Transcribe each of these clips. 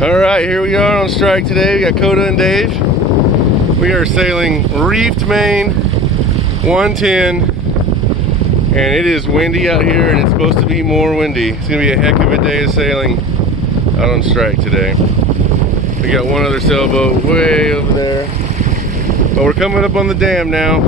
Alright, here we are on strike today. We got Coda and Dave. We are sailing reefed Maine 110, and it is windy out here, and it's supposed to be more windy. It's gonna be a heck of a day of sailing out on strike today. We got one other sailboat way over there, but we're coming up on the dam now,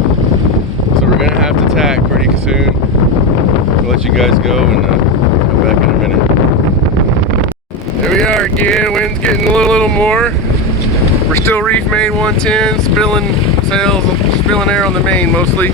so we're gonna have to tack pretty soon. I'll let you guys go and come back in a minute. There we are again. Wind's getting a little more. We're still reef Maine 110, spilling sails, spilling air on the main mostly.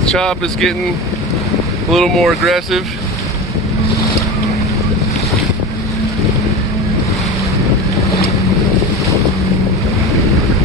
The chop is getting a little more aggressive.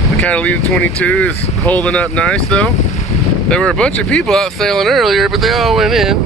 The Catalina 22 is holding up nice though. There were a bunch of people out sailing earlier, but they all went in.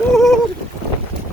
Woo!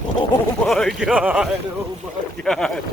Oh my God, oh my God.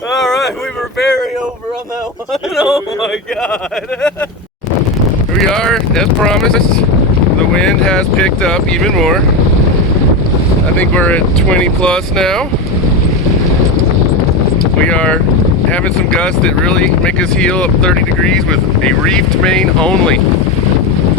All right, we were very over on that one. Oh my God. Here we are, as promised. The wind has picked up even more. I think we're at 20 plus now. We are having some gusts that really make us heel up 30 degrees with a reefed Maine only.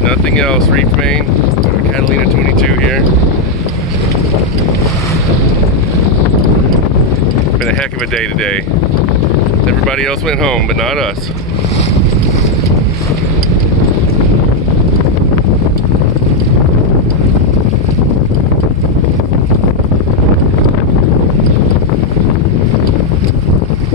Nothing else, reefed Maine. Catalina 22 here. Been a heck of a day today. Everybody else went home, but not us.